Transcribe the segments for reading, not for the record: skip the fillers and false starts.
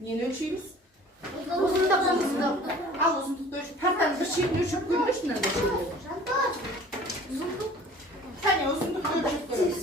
Neni ölçüymüz? Uzunluk. Al uzunlukta ölçü. Partanın bir şeklini ölçüp görmüş mü? Uzunluk. Saniye uzunlukta ölçüp görmüş.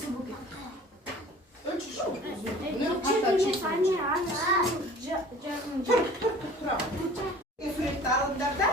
Ölçü şu. Uzunlukunu partan çekmiş. Sürekli alımlarda,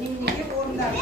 nimliği orunlarda,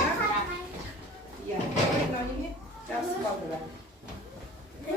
yani öyle жақсы қалдыlar.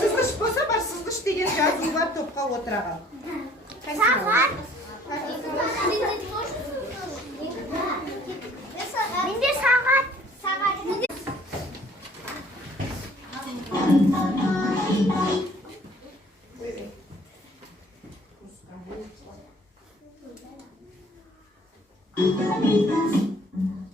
Sızgış болса бар, sızgış деген жазу бар топқа отыраған. Сағат. Менде сағат.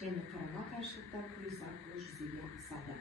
және қарама қайшылықта күрес арқылы жүзеге асады.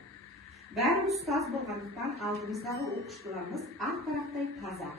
Бәрі ұстаз болғандықтан алдымыздағы оқушыларымыз ақ тарақтай таза.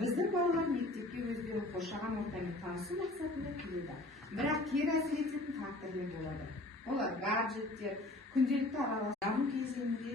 Біздің балалар мектепке өздері қоршаған ортамен танысу мақсатында келеді. Бірақ кері әсер ететін факторлар болады. Олар гаджеттер, күнделікті араласу, даму кезеңінде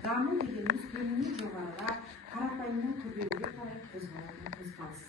даму дегеніміз төменнен жоғарыға, қарапайымнан көбеюге қарай қозғалатын қозғалыс.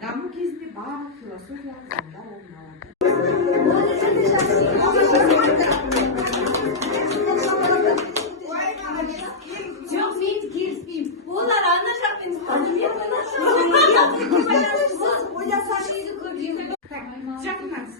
Даму кезінде барлық философиялық заңдар орын алады. Жоқ, мен келіспеймін. Олар ана жақпен Жақынаңыз.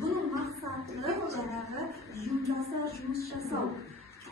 Бұның мақсаты жаңағы жұмыс жасау.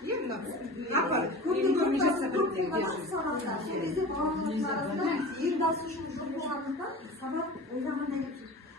Ұйымдасушылық жоқ болғандықтан сабақ ойлағандай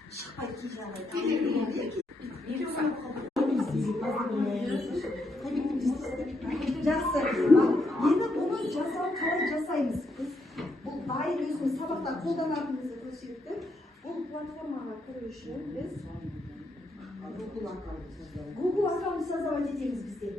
шықпай кей жағдайда. Жақсы. Енді бұны жасау қалай жасаймыз? Бұл дайын өзіміз сабақта қолданатынымызды көрсетті. Бұл платформаға кіру үшін біз Google аккаунт создавать етеміз бізде.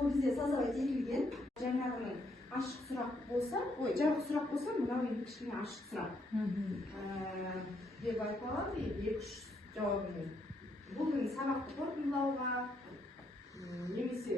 Ол бізде создавать етілген. Жаңағының ашық сұрақ болса, жабық сұрақ болса, мынау енді кішкене ашық сұрақ. Деп айтылады, 2-3 жауабымен. Бұл сабақты қорытындылауға, немесе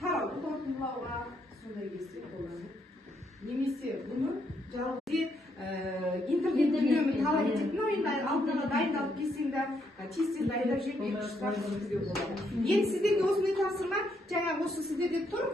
тарауды қорытындылауға сондай кезде қолданылады. Немесе бұны жалғыз интернет дүниемен талап ететін ойында алдына дайындалып келсең де тестен дайындап жеп 2-3 сұрақ жүргізуге болады. Енді сіздерге осындай тапсырма, жаңа осы сіздерде тұр,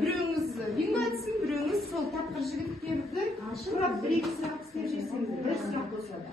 біреуіңіз бинго айтсын, біреуіңіз сол тапқыр жігіттерді сұрап 1-2 сұрақ істеп жесеңіз, бір сұрақ болса да.